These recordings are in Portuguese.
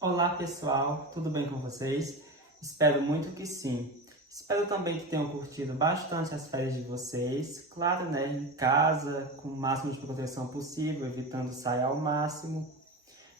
Olá pessoal, tudo bem com vocês? Espero muito que sim. Espero também que tenham curtido bastante as férias de vocês. Claro, né, em casa, com o máximo de proteção possível, evitando sair ao máximo.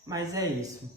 Mas é isso.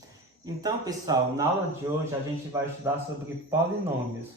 Então pessoal, na aula de hoje a gente vai estudar sobre polinômios.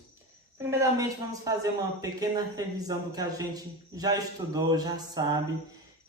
Primeiramente vamos fazer uma pequena revisão do que a gente já estudou, já sabe,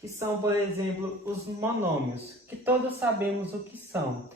que são, por exemplo, os monômios, que todos sabemos o que são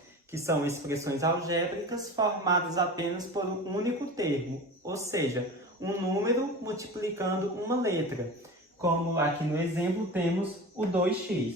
expressões algébricas formadas apenas por um único termo, ou seja, um número multiplicando uma letra. Como aqui no exemplo temos o 2x.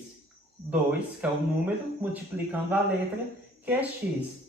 2, que é o número, multiplicando a letra, que é x.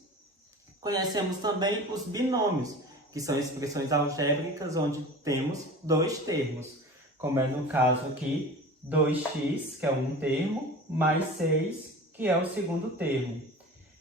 Conhecemos também os binômios, que são expressões algébricas onde temos dois termos, como é no caso aqui, 2x, que é um termo, mais 6, que é o segundo termo.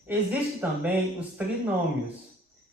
Existem também os trinômios,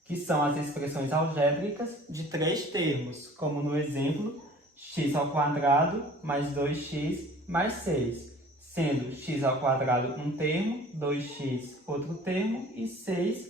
que são as expressões algébricas de três termos, como no exemplo, x² mais 2x mais 6, sendo x² um termo, 2x outro termo e 6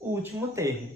o último termo.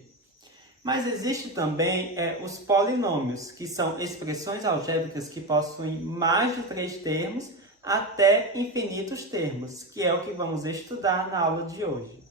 Mas existe também os polinômios, que são expressões algébricas que possuem mais de três termos até infinitos termos, que é o que vamos estudar na aula de hoje.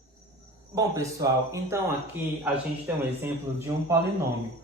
Bom, pessoal, então aqui a gente tem um exemplo de um polinômio,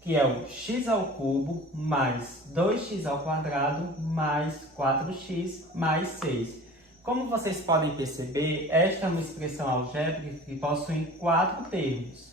que é o x² mais 2x² mais 4x mais 6. Como vocês podem perceber, esta é uma expressão algébrica que possui quatro termos.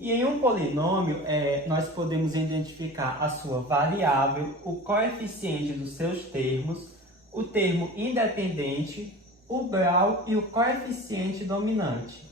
E em um polinômio, nós podemos identificar a sua variável, o coeficiente dos seus termos, o termo independente, o grau e o coeficiente dominante.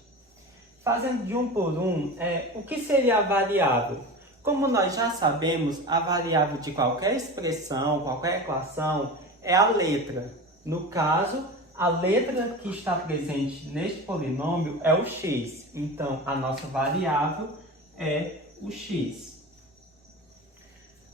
Fazendo de um por um, o que seria a variável? Como nós já sabemos, a variável de qualquer expressão, qualquer equação, é a letra. No caso, a letra que está presente neste polinômio é o x. Então, a nossa variável é o x.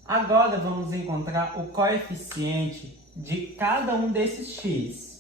Agora, vamos encontrar o coeficiente de cada um desses x.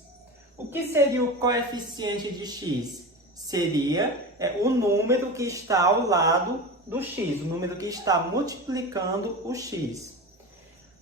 O que seria o coeficiente de x? Seria o número que está ao lado do x, o número que está multiplicando o x.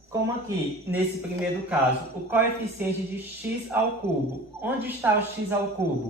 Como aqui, nesse primeiro caso, o coeficiente de x ao cubo. Onde está o x ao cubo?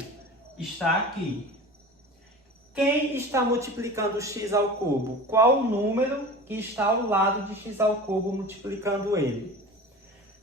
Está aqui. Quem está multiplicando o x ao cubo? Qual o número que está ao lado de x ao cubo multiplicando ele?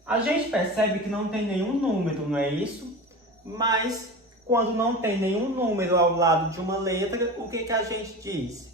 A gente percebe que não tem nenhum número, não é isso? Mas, quando não tem nenhum número ao lado de uma letra, o que a gente diz?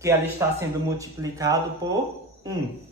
Que ela está sendo multiplicado por 1.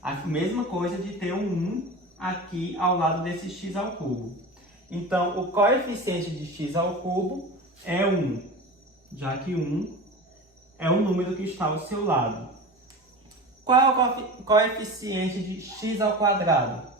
A mesma coisa de ter um 1 aqui ao lado desse x ao cubo. Então, o coeficiente de x ao cubo é 1, já que 1 é o número que está ao seu lado. Qual é o coeficiente de x ao quadrado?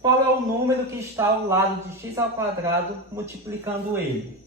Qual é o número que está ao lado de x ao quadrado multiplicando ele?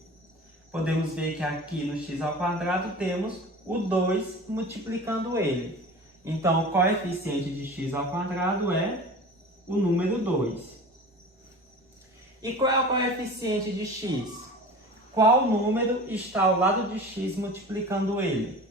Podemos ver que aqui no x ao quadrado temos o 2 multiplicando ele. Então, o coeficiente de x ao quadrado é o número 2. E qual é o coeficiente de x? Qual número está ao lado de x multiplicando ele?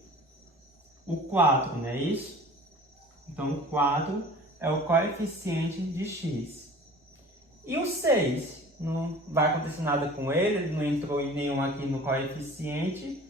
O 4, não é isso? Então, o 4 é o coeficiente de x. E o 6? Não vai acontecer nada com ele não entrou em nenhum aqui no coeficiente.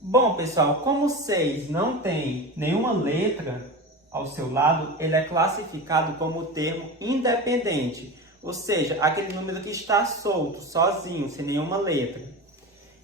Bom, pessoal, como o 6 não tem nenhuma letra ao seu lado, ele é classificado como termo independente, ou seja, aquele número que está solto, sozinho, sem nenhuma letra.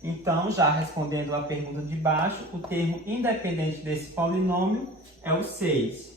Então, já respondendo a pergunta de baixo, o termo independente desse polinômio é o 6.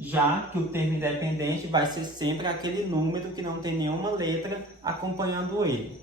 Já que o termo independente vai ser sempre aquele número que não tem nenhuma letra acompanhando ele.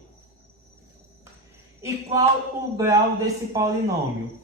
E qual o grau desse polinômio?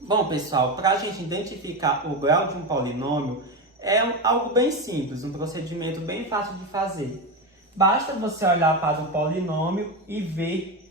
Bom, pessoal, para a gente identificar o grau de um polinômio, é algo bem simples, um procedimento bem fácil de fazer. Basta você olhar para o polinômio e ver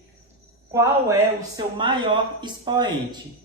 qual é o seu maior expoente.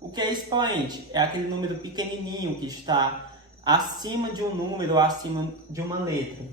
O que é expoente? É aquele número pequenininho que está acima de um número ou acima de uma letra.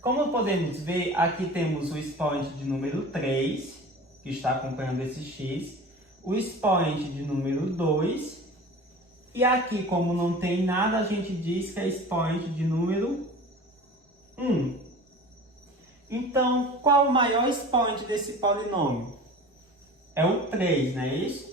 Como podemos ver, aqui temos o expoente de número 3 que está acompanhando esse x, o expoente de número 2, e aqui, como não tem nada, a gente diz que é expoente de número 1. Então, qual o maior expoente desse polinômio? É o 3, não é isso?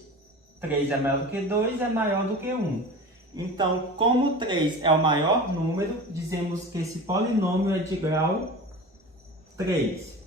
3 é maior do que 2, é maior do que 1. Então, como 3 é o maior número, dizemos que esse polinômio é de grau 3.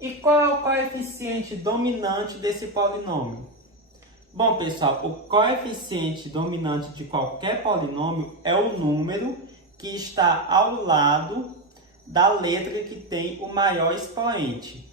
E qual é o coeficiente dominante desse polinômio? Bom, pessoal, o coeficiente dominante de qualquer polinômio é o número que está ao lado da letra que tem o maior expoente.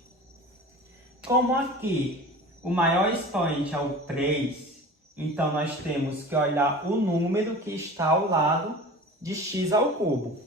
Como aqui o maior expoente é o 3, então nós temos que olhar o número que está ao lado de x ao cubo,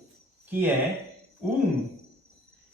que é o 1.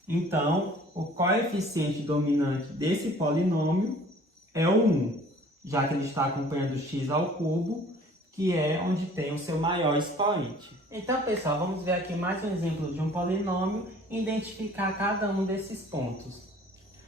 Então, o coeficiente dominante desse polinômio é o 1, já que ele está acompanhando x ao cubo, que é onde tem o seu maior expoente. Então, pessoal, vamos ver aqui mais um exemplo de um polinômio e identificar cada um desses pontos.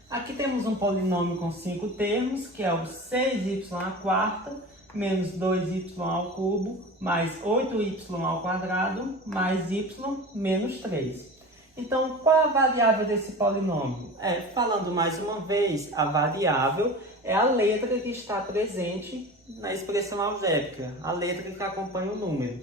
Aqui temos um polinômio com 5 termos, que é o 6y² menos 2y ao cubo mais 8y ao quadrado mais y menos 3. Então, qual a variável desse polinômio? Falando mais uma vez, a variável é a letra que está presente na expressão algébrica, a letra que acompanha o número,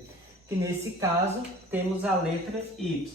que nesse caso temos a letra y.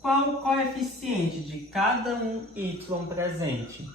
Qual o coeficiente de cada um y presente?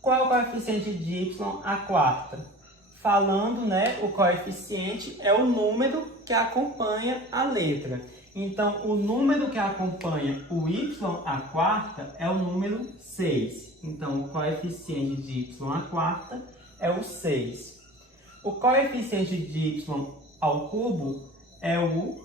Qual é o coeficiente de y à quarta? Falando, o coeficiente é o número que acompanha a letra. Então, o número que acompanha o y à quarta é o número 6. Então, o coeficiente de y à quarta é o 6. O coeficiente de y ao cubo é o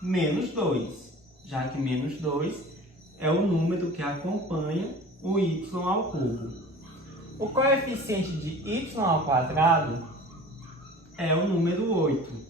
menos 2, já que menos 2 é o número que acompanha o y ao cubo. O coeficiente de y ao quadrado é o número 8.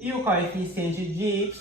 E o coeficiente de y,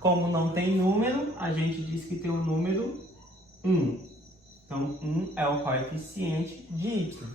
como não tem número, a gente diz que tem o número 1. Então, 1 é o coeficiente de y.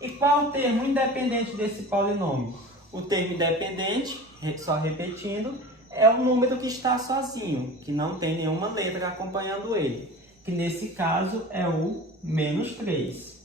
E qual o termo independente desse polinômio? O termo independente, só repetindo, é o número que está sozinho, que não tem nenhuma letra acompanhando ele, que nesse caso é o menos 3.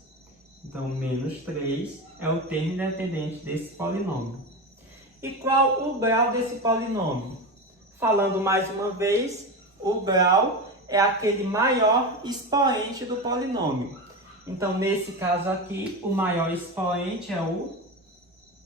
Então, menos 3 é o termo independente desse polinômio. E qual o grau desse polinômio? Falando mais uma vez, o grau é aquele maior expoente do polinômio. Então, nesse caso aqui, o maior expoente é o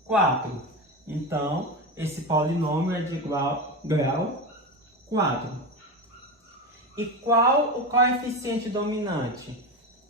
4. Então, esse polinômio é de grau 4. E qual o coeficiente dominante?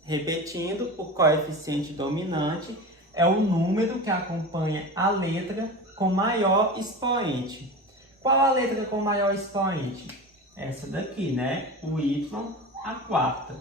Repetindo, o coeficiente dominante é o número que acompanha a letra com maior expoente. Qual a letra com maior expoente? Essa daqui, o y à quarta.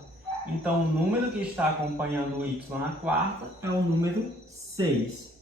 Então, o número que está acompanhando o y à quarta é o número 6.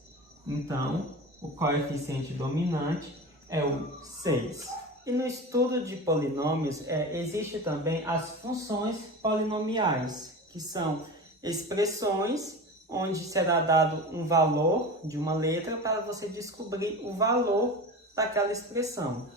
Então, o coeficiente dominante é o 6. E no estudo de polinômios, existe também as funções polinomiais, que são expressões onde será dado um valor de uma letra para você descobrir o valor daquela expressão.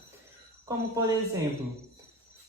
Como, por exemplo,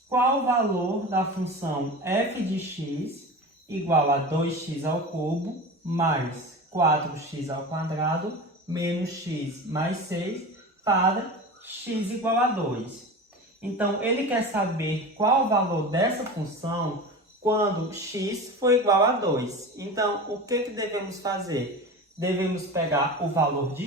qual o valor da função f de x igual a 2x ao cubo mais 4x ao quadrado menos x mais 6 para x igual a 2. Então, ele quer saber qual o valor dessa função quando x for igual a 2. Então, o que devemos fazer? Devemos pegar o valor de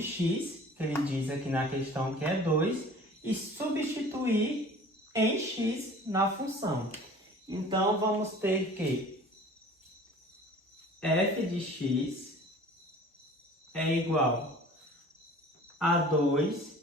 x, que ele diz aqui na questão que é 2, e substituir em x na função. Então, vamos ter que f de x é igual a 2,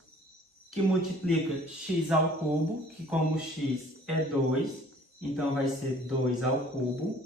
que multiplica x ao cubo, que como x é 2, então vai ser 2 ao cubo,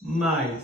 mais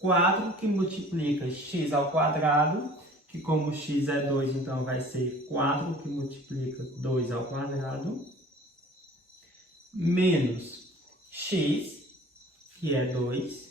4, que multiplica x ao quadrado, que como x é 2, então vai ser 4, que multiplica 2 ao quadrado, menos x, que é 2,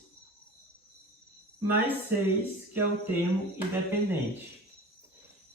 mais 6, que é o termo independente.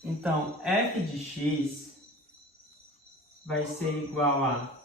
Então, f de x vai ser igual a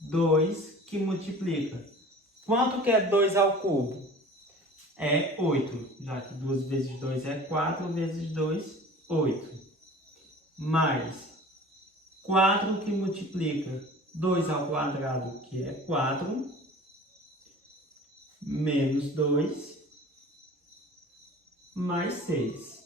2 que multiplica. Quanto que é 2 ao cubo? É 8, já que 2 vezes 2 é 4, vezes 2, 8. Mais 4 que multiplica 2 ao quadrado, que é 4, menos 2, mais 6.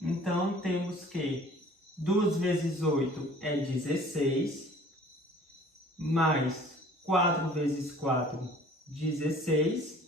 Então, temos que 2 vezes 8 é 16, mais 4 vezes 4, 16,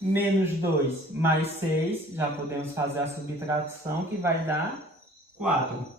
menos 2 mais 6, já podemos fazer a subtração, que vai dar 4.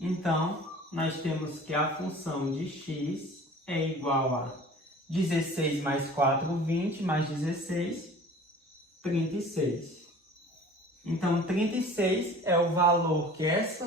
Então, nós temos que a função de x é igual a 16 mais 4, 20, mais 16, 36. Então, 36 é o valor que esse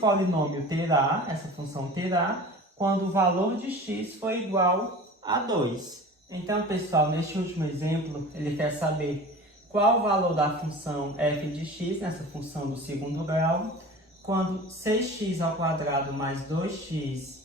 polinômio terá, essa função terá, quando o valor de x for igual a 2. Então, pessoal, neste último exemplo, ele quer saber qual o valor da função f de x, nessa função do segundo grau, quando 6x ao quadrado mais 2x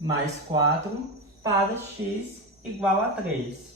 mais 4 para x igual a 3.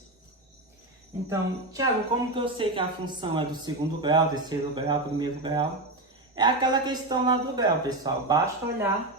Então, Tiago, como que eu sei que a função é do segundo grau, terceiro grau, primeiro grau? É aquela questão lá do grau, pessoal. Basta olhar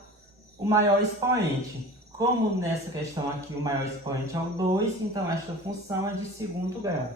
o maior expoente. Como nessa questão aqui o maior expoente é o 2, então esta função é de segundo grau.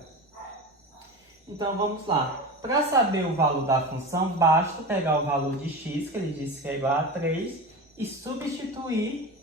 Então, vamos lá. Para saber o valor da função, basta pegar o valor de x, que ele disse que é igual a 3, e substituir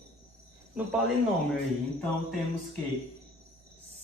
no polinômio aí. Então, temos que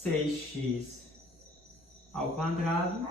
6x ao quadrado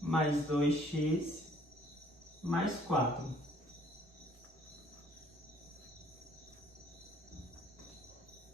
mais 2x mais 4.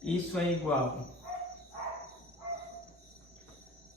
Isso é igual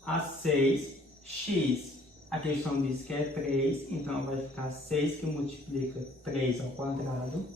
a 6x. A questão diz que é 3, então vai ficar 6 que multiplica 3 ao quadrado,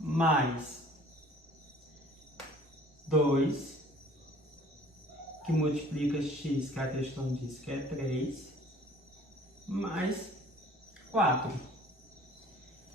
mais 2 que multiplica x, que a questão diz que é 3, mais 4.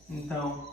Então,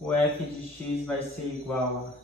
o f de x vai ser igual a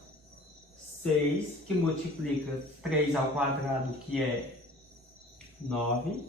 6, que multiplica 3 ao quadrado, que é 9,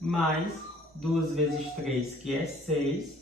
mais 2 vezes 3, que é 6,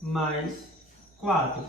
mais 4.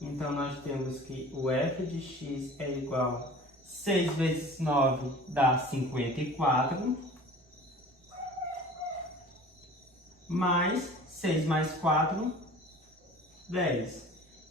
Então, nós temos que o f de x é igual a 6 vezes 9 dá 54, mais 6 mais 4, 10.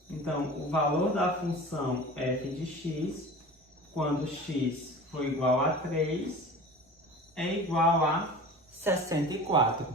Então, o valor da função f de x, quando x for igual a 3, é igual a 64.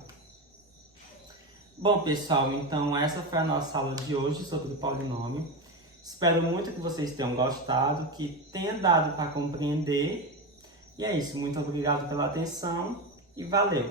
Bom, pessoal, então essa foi a nossa aula de hoje sobre o polinômio. Espero muito que vocês tenham gostado, que tenha dado para compreender. E é isso, muito obrigado pela atenção e valeu!